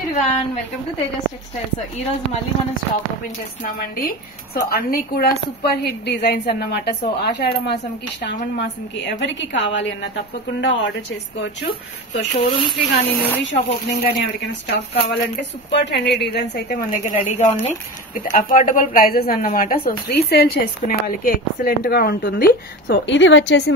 everyone, welcome to Tejas Textiles. So ee roju malli manam stock open chestunamandi. So anni kuda super hit designs annamata. So ఆషాఢ మాసంకి శ్రావణ మాసంకి ఎవరికి కావాలి అన్న తప్పకుండా order చేసుకోవచ్చు. So showrooms కి గానీ newly shop opening గానీ ఎవరికైనా స్టాక్ కావాలంటే సూపర్ ట్రెండీ డిజైన్స్ అయితే మన దగ్గర రెడీగా ఉన్నాయి విత్ అఫోర్డబుల్ ప్రైజెస్ అన్నమాట. సో రీసేల్ చేసుకునే వాళ్ళకి ఎక్సలెంట్ గా ఉంటుంది. సో ఇది వచ్చేసి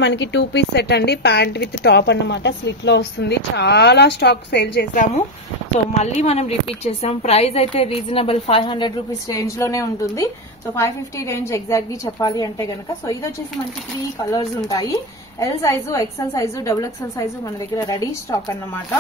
మనకి 2 పీస్ సెట్ అండి, ప్యాంట్ విత్ టాప్ అన్నమాట. స్లిట్ లో వస్తుంది. చాలా స్టాక్ సేల్ చేసాము. సో మళ్ళీ మనం రిపీట్ చేసాం. ప్రైస్ అయితే రీజనబుల్ 500 రూపీస్ రేంజ్ లోనే ఉంటుంది. సో 550 రేంజ్ ఎగ్జాక్ట్లీ చెప్పాలి అంటే గనక. సో ఇది వచ్చేసి మనకి 3 కలర్స్ ఉంటాయి. L size, XL size, double XL size మన దగ్గర రెడీ స్టాక్ అన్నమాట.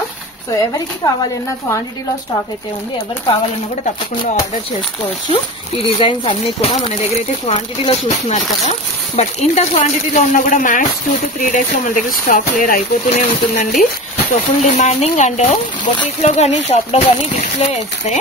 సో ఎవరికి కావాలన్నా క్వాంటిటీలో స్టాక్ అయితే ఉంది. ఎవరు కావాలన్నా కూడా తప్పకుండా ఆర్డర్ చేసుకోవచ్చు. ఈ డిజైన్స్ అన్ని కూడా మన దగ్గర అయితే క్వాంటిటీలో చూస్తున్నారు కదా. బట్ ఇంత క్వాంటిటీలో ఉన్నా కూడా మ్యాక్స్ 2 to 3 డేస్ లో మన దగ్గర స్టాక్ క్లియర్ అయిపోతూనే ఉంటుందండి. So full demanding and boutique లో గానీ షాప్ లో గానీ డిస్ప్లే వేస్తే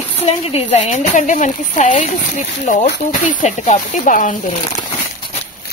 ఎక్సలెంట్ డిజైన్. ఎందుకంటే మనకి సైడ్ స్లిట్ లో 2 పీస్ సెట్ కాబట్టి బాగుంటుంది.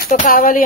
సో కావాలి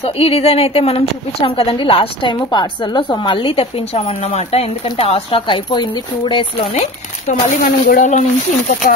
సో ఈ డిజైన్ అయితే మనం చూపించాం కదండి లాస్ట్ టైం పార్సల్లో. సో మళ్ళీ తెప్పించామన్నమాట. ఎందుకంటే ఆ స్టాక్ అయిపోయింది 2 డేస్ లోనే. సో మళ్ళీ మనం గూడలో నుంచి ఇంకొక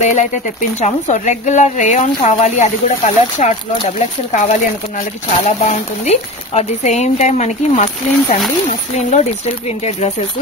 బేల్ అయితే తెప్పించాము. సో రెగ్యులర్ రేయాన్ కావాలి, అది కూడా కలర్ చార్ట్ లో డబుల్ ఎక్సెల్ కావాలి అనుకున్న వాళ్ళకి చాలా బాగుంటుంది. అట్ ది సేమ్ టైం మనకి మస్లిన్స్ అండి, మస్లిన్ లో digital printed dresses,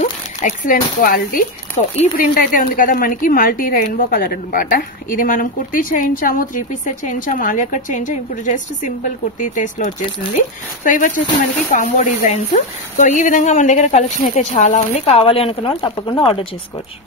excellent quality. So ఈ ప్రింట్ అయితే ఉంది కదా మనకి మల్టీ రెయిన్బో కలర్ అనమాట. ఇది మనం కుర్తీ చేయించాము, 3 పీస్ సెట్ చేయించాము, ఆలియా కట్ చేయించాము. ఇప్పుడు జస్ట్ సింపుల్ కుర్తీ టేస్ట్ లో వచ్చేసింది. సో ఇవి వచ్చేసి మనకి కాంబో డిజైన్స్. సో ఈ విధంగా మన దగ్గర కలెక్షన్ అయితే చాలా ఉంది. కావాలి అనుకున్న వాళ్ళు తప్పకుండా ఆర్డర్ చేసుకోవచ్చు.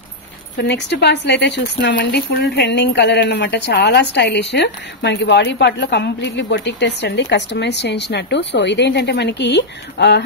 సో నెక్స్ట్ పార్సల్ అయితే చూస్తున్నామండి. ఫుల్ ట్రెండింగ్ కలర్ అన్నమాట, చాలా స్టైలిష్. మనకి బాడీ పార్ట్ లో కంప్లీట్లీ బొటిక్ టెస్ట్ అండి, కస్టమైజ్ చేయించినట్టు. సో ఇదేంటంటే మనకి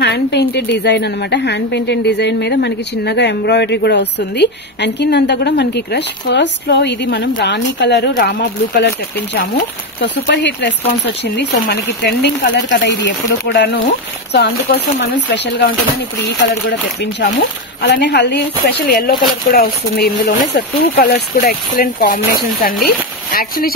హ్యాండ్ పెయింటెడ్ డిజైన్ అనమాట. హ్యాండ్ పెయింటెడ్ డిజైన్ మీద మనకి చిన్నగా ఎంబ్రాయిడరీ కూడా వస్తుంది. అండ్ కిందంతా కూడా మనకి క్రష్. ఫస్ట్ లో ఇది మనం రాణి కలర్, రామా బ్లూ కలర్ తెప్పించాము. సో సూపర్ హిట్ రెస్పాన్స్ వచ్చింది. సో మనకి ట్రెండింగ్ కలర్ కదా ఇది ఎప్పుడు కూడాను. సో అందుకోసం మనం స్పెషల్ గా ఉంటుందని ఇప్పుడు ఈ కలర్ కూడా తెప్పించాము. అలానే హల్దీ స్పెషల్ ఎల్లో కలర్ కూడా వస్తుంది ఇందులోనే. సో 2 కలర్స్ కూడా ఎక్సలెంట్ కాంబినేషన్స్ అండి. యాక్చువల్లీ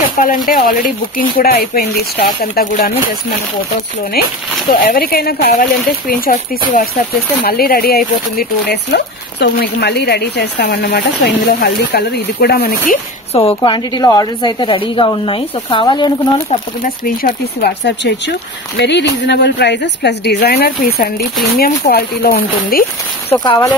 చెప్పాలంటే ఆల్రెడీ బుకింగ్ కూడా అయిపోయింది స్టాక్ అంతా కూడాను, జస్ట్ మన ఫొటోస్ లోనే. సో ఎవరికైనా కావాలంటే స్క్రీన్ షాట్ తీసి వాట్సాప్ చేస్తే మళ్ళీ రెడీ అయిపోతుంది 2 డేస్ లో. సో మీకు మళ్ళీ రెడీ చేస్తామన్నమాట. సో ఇందులో హల్దీ కలర్, ఇది కూడా మనకి సో క్వాంటిటీలో ఆర్డర్స్ అయితే రెడీగా ఉన్నాయి. సో కావాలి అనుకున్న వాళ్ళు తప్పకుండా స్క్రీన్ షాట్ తీసి వాట్సాప్ చేయొచ్చు. Very reasonable prices plus designer piece అండి, ప్రీమియం క్వాలిటీలో ఉంటుంది. సో కావాలి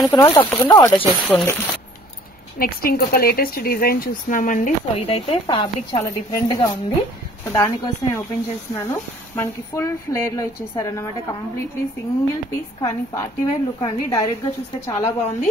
అనుకున్న వాళ్ళు తప్పకుండా ఆర్డర్ చేసుకోండి. నెక్స్ట్ ఇంకొక లేటెస్ట్ డిజైన్ చూస్తున్నామండి. సో ఇదైతే ఫ్యాబ్రిక్ చాలా డిఫరెంట్ గా ఉంది. సో దానికోసమే ఓపెన్ చేస్తున్నాను. మనకి ఫుల్ ఫ్లేర్ లో ఇచ్చేసారన్నమాట. కంప్లీట్లీ సింగిల్ పీస్, కానీ పార్టీ వేర్ లుక్ అండి. డైరెక్ట్ గా చూస్తే చాలా బాగుంది.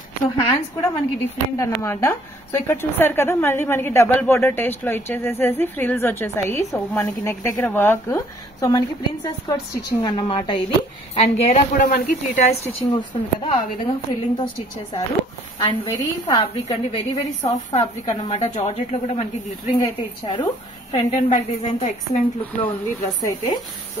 సో హ్యాండ్స్ కూడా మనకి డిఫరెంట్ అన్నమాట. సో ఇక్కడ చూసారు కదా, మళ్ళీ మనకి డబల్ బోర్డర్ టేస్ట్ లో ఇచ్చేసేసి ఫ్రిల్స్ వచ్చేసాయి. సో మనకి నెక్ దగ్గర వర్క్. సో మనకి ప్రిన్సెస్ కట్ స్టిచ్చింగ్ అన్నమాట ఇది. అండ్ గేరా కూడా మనకి 3 టైర్ స్టిచ్చింగ్ వస్తుంది కదా, ఆ విధంగా ఫ్రిల్లింగ్ తో స్టిచ్ చేశారు. అండ్ వెరీ ఫ్యాబ్రిక్ అండి, వెరీ వెరీ సాఫ్ట్ ఫ్యాబ్రిక్ అన్నమాట. జార్జెట్ లో కూడా మనకి గ్లిటరింగ్ అయితే ఇచ్చారు. ఫ్రంట్ అండ్ బ్యాక్ డిజైన్ తో ఎక్సలెంట్ లుక్ లో ఉంది డ్రెస్ అయితే. సో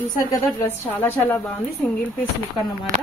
చూసారు కదా, డ్రెస్ చాలా చాలా బాగుంది. సింగిల్ పీస్ లుక్ అన్నమాట.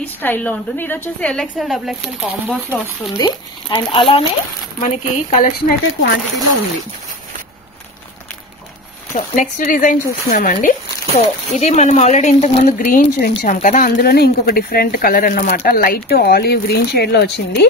ఈ స్టైల్లో ఉంటుంది. ఇది వచ్చేసి ఎల్ఎక్స్ఎల్ డబుల్ ఎక్స్ఎల్ కాంబోస్ లో వస్తుంది. అండ్ అలానే మనకి కలెక్షన్ అయితే క్వాంటిటీలో ఉంది. సో నెక్స్ట్ డిజైన్ చూస్తున్నామండి. సో ఇది మనం ఆల్రెడీ ఇంతకు ముందు గ్రీన్ చూపించాం కదా, అందులోనే ఇంకొక డిఫరెంట్ కలర్ అన్నమాట. లైట్ ఆలివ్ గ్రీన్ షేడ్ లో వచ్చింది.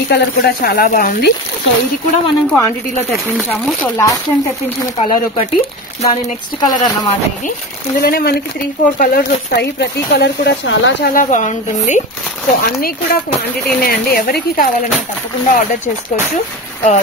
ఈ కలర్ కూడా చాలా బాగుంది. సో ఇది కూడా మనం క్వాంటిటీలో తెప్పించాము. సో లాస్ట్ టైం తెప్పించిన కలర్ ఒకటి, దాని నెక్స్ట్ కలర్ అన్నమాట ఇది. ఇందులోనే మనకి 3-4 కలర్స్ వస్తాయి. ప్రతి కలర్ కూడా చాలా చాలా బాగుంటుంది. సో అన్ని కూడా క్వాంటిటీనే అండి. ఎవరికి కావాలన్నా తప్పకుండా ఆర్డర్ చేసుకోవచ్చు.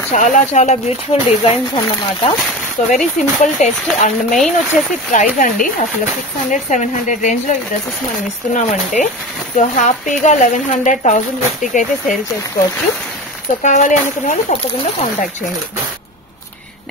చాలా చాలా బ్యూటిఫుల్ డిజైన్స్ అన్నమాట. So very simple test. And main వచ్చేసి ప్రైస్ అండి. అసలు 600-700 రేంజ్ లో ఈ డ్రెస్సెస్ మనం ఇస్తున్నామంటే సో హ్యాపీగా 1100-1050కి అయితే సేల్ చేసుకోవచ్చు. సో కావాలి అనుకున్న వాళ్ళు తప్పకుండా కాంటాక్ట్ చేయండి.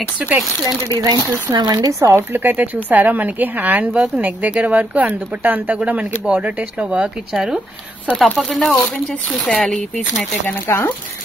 నెక్స్ట్ ఒక ఎక్సలెంట్ డిజైన్ చూస్తున్నామండి. సో అవుట్లుక్ అయితే చూసారా, మనకి హ్యాండ్ వర్క్, నెక్ దగ్గర వర్క్, అండ్ దుపట్టా అంతా కూడా మనకి బార్డర్ టెస్ట్ లో వర్క్ ఇచ్చారు. సో తప్పకుండా ఓపెన్ చేసి చూసేయాలి ఈ పీస్ అయితే గనక.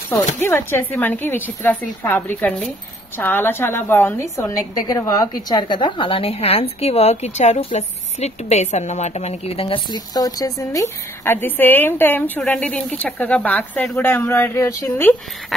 సో ఇది వచ్చేసి మనకి విచిత్ర సిల్క్ ఫ్యాబ్రిక్ అండి. చాలా చాలా బాగుంది. సో నెక్ దగ్గర వర్క్ ఇచ్చారు కదా, అలానే హ్యాండ్స్ కి వర్క్ ఇచ్చారు, ప్లస్ స్లిట్ బేస్ అన్నమాట. మనకి ఈ విధంగా స్లిట్ తో వచ్చేసింది. అట్ ది సేమ్ టైం చూడండి, దీనికి చక్కగా బ్యాక్ సైడ్ కూడా ఎంబ్రాయిడరీ వచ్చింది.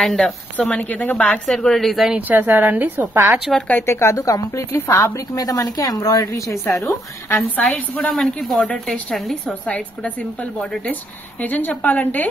అండ్ సో మనకి ఈ విధంగా బ్యాక్ సైడ్ కూడా డిజైన్ ఇచ్చేసారండి. సో ప్యాచ్ వర్క్ అయితే కాదు, కంప్లీట్లీ ఫ్యాబ్రిక్ మీద మనకి ఎంబ్రాయిడరీ చేశారు. అండ్ సైడ్స్ కూడా మనకి బార్డర్ టెస్ట్ అండి. సో సైడ్స్ కూడా సింపుల్ బార్డర్ టెస్ట్. నిజం చెప్పాలంటే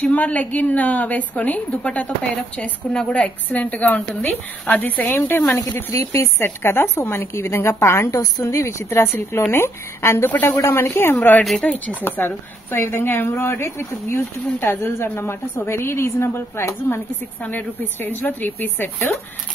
షిమ్మర్ లెగ్గిన్ వేసుకుని దుపట్టాతో పేరప్ చేసుకున్నా కూడా ఎక్సలెంట్ గా ఉంటుంది. అట్ ది సేమ్ టైం మనకి ఇది 3 పీస్ సెట్ కదా, సో మనకి ఈ విధంగా ప్యాంట్ వస్తుంది విచిత్ర సిల్క్ లోనే. అండ్ దుపట్టా కూడా మనకి ఎంబ్రాయిడరీతో ఇచ్చేసేసారు. సో ఈ విధంగా ఎంబ్రాయిడరీ విత్ బ్యూటిఫుల్ టజల్స్ అన్నమాట. సో వెరీ రీజనబుల్ ప్రైస్, మనకి 600 రూపీస్ రేంజ్ లో 3 పీస్ సెట్.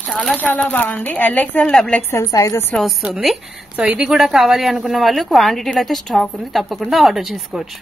చాలా చాలా బాగుంది. LXL XXL సైజెస్ లో వస్తుంది. సో ఇది కూడా కావాలి అనుకున్న వాళ్ళు క్వాంటిటీలో అయితే స్టాక్ ఉంది, తప్పకుండా ఆర్డర్ చేసుకోవచ్చు.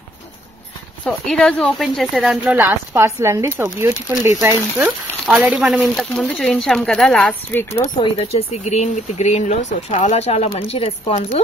సో ఈ రోజు ఓపెన్ చేసే దాంట్లో లాస్ట్ పార్సల్ అండి. సో బ్యూటిఫుల్ డిజైన్స్ ఆల్రెడీ మనం ఇంతకు ముందు చూపించాం కదా లాస్ట్ వీక్ లో. సో ఇది వచ్చేసి గ్రీన్ విత్ గ్రీన్ లో. సో చాలా చాలా మంచి రెస్పాన్స్.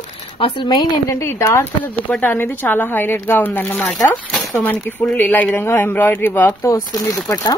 అసలు మెయిన్ ఏంటంటే ఈ డార్క్ కలర్ దుపట్టా అనేది చాలా హైలైట్ గా ఉందన్నమాట. సో మనకి ఫుల్ ఇలా ఈ విధంగా ఎంబ్రాయిడరీ వర్క్ తో వస్తుంది దుపట్టా.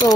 సో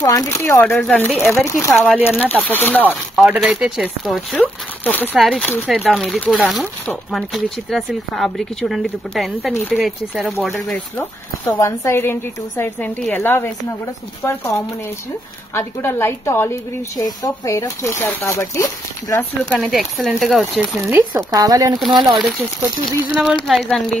క్వాంటిటీ ఆర్డర్స్ అండి, ఎవరికి కావాలి అన్నా తప్పకుండా ఆర్డర్ అయితే చేసుకోవచ్చు. సో ఒకసారి చూసేద్దాం ఇది కూడాను. సో మనకి విచిత్ర సిల్క్ ఫ్యాబ్రిక్ చూడండి, దుపట్టా ఎంత నీట్ గా ఇచ్చేసారో బార్డర్ బేస్ లో. సో 1 సైడ్ ఏంటి 2 సైడ్స్ ఏంటి ఎలా వేసినా కూడా సూపర్ కాంబినేషన్. అది కూడా లైట్ ఆలివ్ గ్రీన్ షేడ్ తో పేరప్ చేశారు కాబట్టి డ్రెస్ లుక్ అనేది ఎక్సలెంట్ గా వచ్చేసింది. సో కావాలి అనుకున్న వాళ్ళు ఆర్డర్ చేసుకోవచ్చు. రీజనబుల్ ప్రైస్ అండి,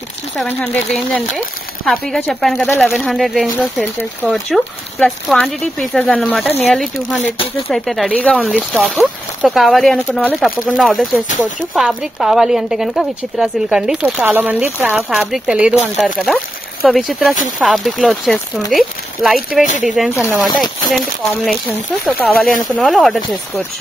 600 to 700 రేంజ్ అంటే హ్యాపీగా చెప్పాను కదా 1100 రేంజ్ లో సేల్ చేసుకోవచ్చు. ప్లస్ క్వాంటిటీ పీసెస్ అన్నమాట, నియర్లీ 200 పీసెస్ అయితే రెడీగా ఉంది స్టాక్. సో కావాలి అనుకున్న వాళ్ళు తప్పకుండా ఆర్డర్ చేసుకోవచ్చు. ఫ్యాబ్రిక్ కావాలి అంటే కనుక విచిత్ర సిల్క్ అండి. సో చాలా మంది ఫ్యాబ్రిక్ తెలియదు అంటారు కదా, సో విచిత్ర సిల్క్ ఫ్యాబ్రిక్ లో వచ్చేస్తుంది. లైట్ వెయిట్ డిజైన్స్ అన్నమాట, ఎక్సలెంట్ కాంబినేషన్స్. సో కావాలి అనుకున్న వాళ్ళు ఆర్డర్ చేసుకోవచ్చు.